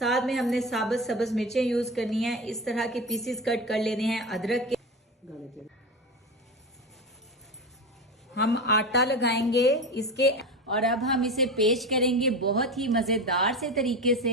साथ में हमने साबुत सब्ज मिर्चें यूज करनी है। इस तरह के पीसेस कट कर लेने हैं अदरक के। हम आटा लगाएंगे इसके और अब हम इसे पेस्ट करेंगे बहुत ही मजेदार से तरीके से।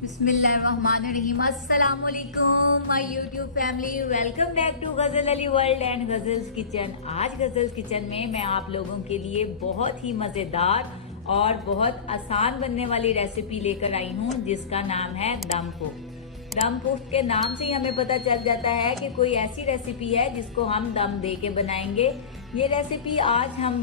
बिस्मिल्लाहिर्रहमानिर्रहीम। अस्सलाम वालेकुम my YouTube family, welcome back to Ghazal Ali world and Ghazal's kitchen. आज गजल्स किचन में मैं आप लोगों के लिए बहुत ही मजेदार और बहुत आसान बनने वाली रेसिपी लेकर आई हूँ जिसका नाम है दम कोफ्ता। दम कोफ्ता के नाम से ही हमें पता चल जाता है कि कोई ऐसी रेसिपी है जिसको हम दम दे के बनाएंगे। ये रेसिपी आज हम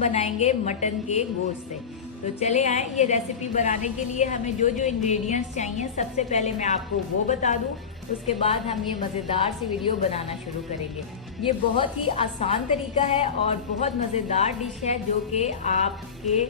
बनाएंगे मटन के गोश्त से। तो चले आए, ये रेसिपी बनाने के लिए हमें जो जो इंग्रेडिएंट्स चाहिए सबसे पहले मैं आपको वो बता दूं, उसके बाद हम ये मज़ेदार सी वीडियो बनाना शुरू करेंगे। ये बहुत ही आसान तरीका है और बहुत मज़ेदार डिश है जो कि आपके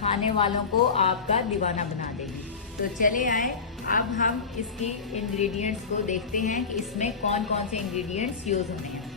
खाने वालों को आपका दीवाना बना देगी। तो चले आए, अब हम इसकी इंग्रेडिएंट्स को देखते हैं कि इसमें कौन कौन से इंग्रेडिएंट्स यूज़ होने हैं।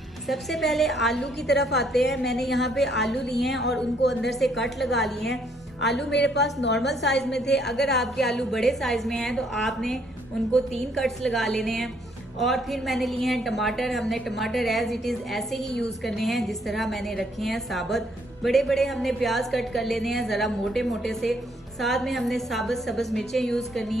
सबसे पहले आलू की तरफ आते हैं। मैंने यहाँ पे आलू लिए हैं और उनको अंदर से कट लगा लिए हैं। आलू मेरे पास नॉर्मल साइज में थे, अगर आपके आलू बड़े साइज में हैं तो आपने उनको 3 कट्स लगा लेने हैं। और फिर मैंने लिए हैं टमाटर। हमने टमाटर एज इट इज ऐसे ही यूज करने हैं जिस तरह मैंने रखे हैं साबुत। बड़े बड़े हमने प्याज कट कर लेने हैं जरा मोटे मोटे से। साथ में हमने साबुत सब्ज मिर्चें यूज करनी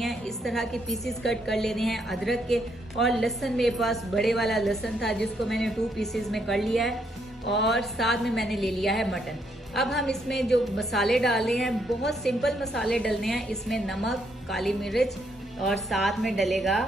है। इस तरह के पीसेस कट कर लेने हैं अदरक के। और लहसुन मेरे पास बड़े वाला लहसुन था जिसको मैंने 2 पीसेस में कर लिया है। और साथ में मैंने ले लिया है मटन। अब हम इसमें जो मसाले डालने हैं बहुत सिंपल मसाले डलने हैं। इसमें नमक, काली मिर्च और साथ में डलेगा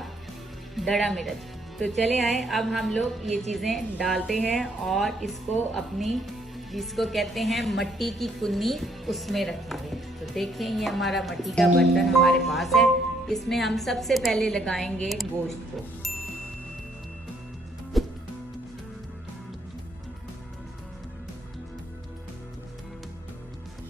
दड़ा मिर्च। तो चले आए, अब हम लोग ये चीज़ें डालते हैं और इसको अपनी जिसको कहते हैं मट्टी की कुन्नी उसमें रखेंगे। तो देखें, ये हमारा मट्टी का बर्तन हमारे पास है। इसमें हम सबसे पहले लगाएंगे गोश्त को।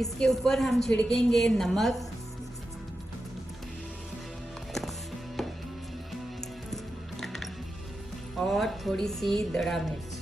इसके ऊपर हम छिड़केंगे नमक, और थोड़ी सी दड़ा मिर्च।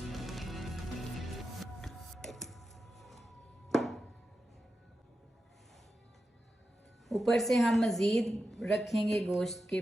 ऊपर से हम मजीद रखेंगे गोश्त के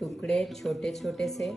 टुकड़े छोटे छोटे से।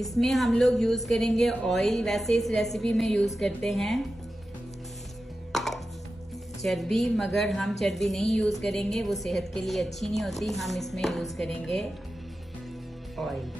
इसमें हम लोग यूज करेंगे ऑयल। वैसे इस रेसिपी में यूज करते हैं चर्बी, मगर हम चर्बी नहीं यूज करेंगे, वो सेहत के लिए अच्छी नहीं होती। हम इसमें यूज करेंगे ऑयल।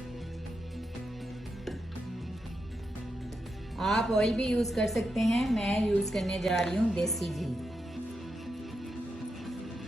आप ऑयल भी यूज कर सकते हैं, मैं यूज करने जा रही हूँ देसी घी।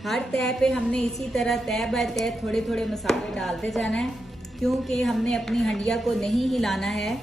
हर तय पे हमने इसी तरह तय बाय तय थोड़े थोड़े मसाले डालते जाना है, क्योंकि हमने अपनी हंडिया को नहीं हिलाना है।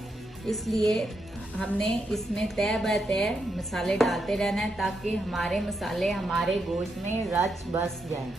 इसलिए हमने इसमें तय बाय तय मसाले डालते रहना है ताकि हमारे मसाले हमारे गोश्त में रच बस जाएं।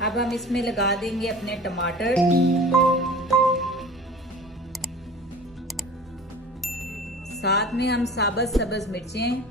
अब हम इसमें लगा देंगे अपने टमाटर, साथ में हम साबुत सब्ज मिर्चें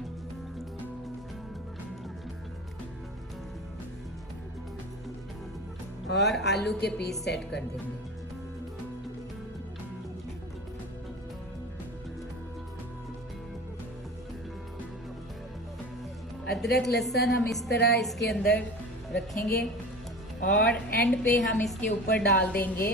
और आलू के पीस सेट कर देंगे। अदरक लहसुन हम इस तरह इसके अंदर रखेंगे और एंड पे हम इसके ऊपर डाल देंगे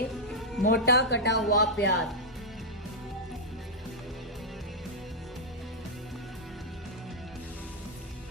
मोटा कटा हुआ प्याज।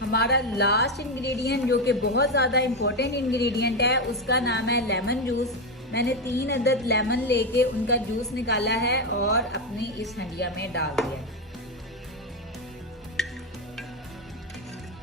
हमारा लास्ट इंग्रेडिएंट जो कि बहुत ज़्यादा इम्पोर्टेंट इंग्रेडिएंट है उसका नाम है लेमन जूस। मैंने 3 अदद लेमन लेके उनका जूस निकाला है और अपनी इस हंडिया में डाल दिया है।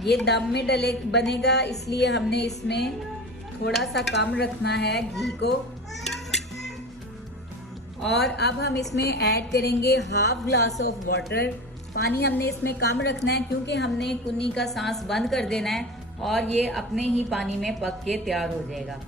ये दम में बनेगा, इसलिए हमने इसमें थोड़ा सा कम रखना है घी को। और अब हम इसमें ऐड करेंगे 1/2 ग्लास ऑफ वाटर। पानी हमने इसमें कम रखना है क्योंकि हमने कुन्नी का सांस बंद कर देना है और ये अपने ही पानी में पक के तैयार हो जाएगा।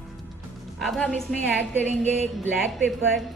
अब हम इसमें ऐड करेंगे एक ब्लैक पेपर,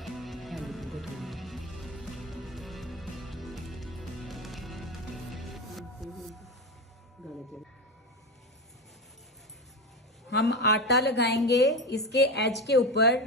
हम आटा लगाएंगे इसके एज के ऊपर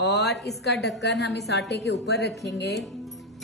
और इसका ढक्कन हम इस आटे के ऊपर रखेंगे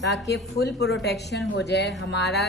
ताकि फुल प्रोटेक्शन हो जाए, हमारा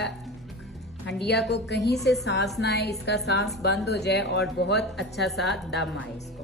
हंडिया को कहीं से सांस ना आए, इसका सांस बंद हो जाए और बहुत अच्छा सा दम आए इसको।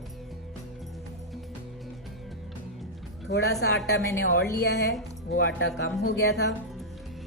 थोड़ा सा आटा मैंने और लिया है, वो आटा कम हो गया था,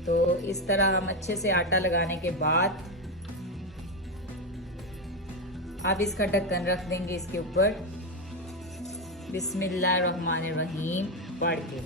तो इस तरह हम अच्छे से आटा लगाने के बाद अब इसका ढक्कन रख देंगे इसके ऊपर बिस्मिल्लाहिर्रहमानिर्रहीम पढ़ के।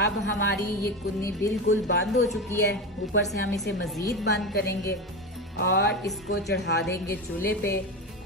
अब हमारी ये कुन्नी बिल्कुल बंद हो चुकी है, ऊपर से हम इसे मजीद बंद करेंगे और इसको चढ़ा देंगे चूल्हे पे।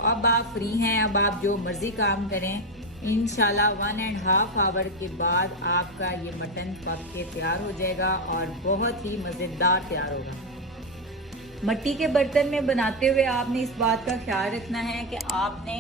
अब आप फ्री हैं, अब आप जो मर्जी काम करें। इंशाल्लाह 1.5 आवर के बाद आपका ये मटन पक के तैयार हो जाएगा और बहुत ही मज़ेदार तैयार होगा। मिट्टी के बर्तन में बनाते हुए आपने इस बात का ख्याल रखना है कि आपने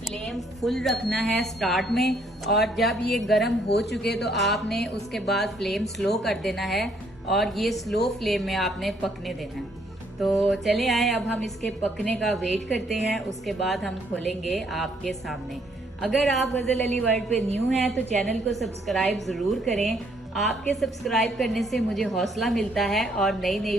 फ्लेम फुल रखना है स्टार्ट में, और जब ये गर्म हो चुके तो आपने उसके बाद फ्लेम स्लो कर देना है और ये स्लो फ्लेम में आपने पकने देना है। तो चले आए, अब हम इसके पकने का वेट करते हैं, उसके बाद हम खोलेंगे आपके सामने। अगर आप गजल अली वर्ल्ड पे न्यू हैं तो चैनल को सब्सक्राइब ज़रूर करें। आपके सब्सक्राइब करने से मुझे हौसला मिलता है और नई नई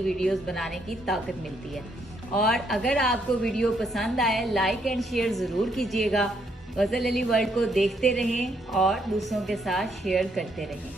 वीडियोस बनाने की ताकत मिलती है। और अगर आपको वीडियो पसंद आए लाइक एंड शेयर ज़रूर कीजिएगा। गजल अली वर्ल्ड को देखते रहें और दूसरों के साथ शेयर करते रहें।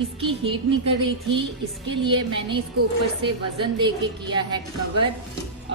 इसकी हीट निकल रही थी, इसके लिए मैंने इसको ऊपर से वज़न दे के किया है कवर,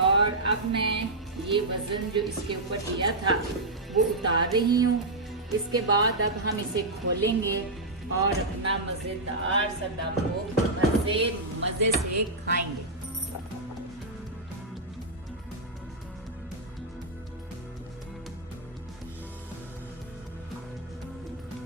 और अब मैं ये वज़न जो इसके ऊपर दिया था वो उतार रही हूँ। इसके बाद अब हम इसे खोलेंगे और अपना मज़ेदार सा दम मज़े से खाएंगे।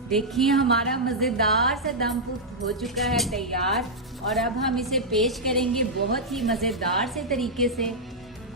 देखिए हमारा मज़ेदार सा दम हो चुका है तैयार, और अब हम इसे पेश करेंगे बहुत ही मज़ेदार से तरीके से।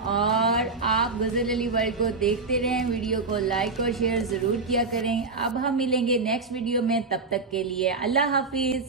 और आप गजल अली वर्ल्ड को देखते रहें, वीडियो को लाइक और शेयर ज़रूर किया करें। अब हम मिलेंगे नेक्स्ट वीडियो में, तब तक के लिए अल्लाह हाफिज़।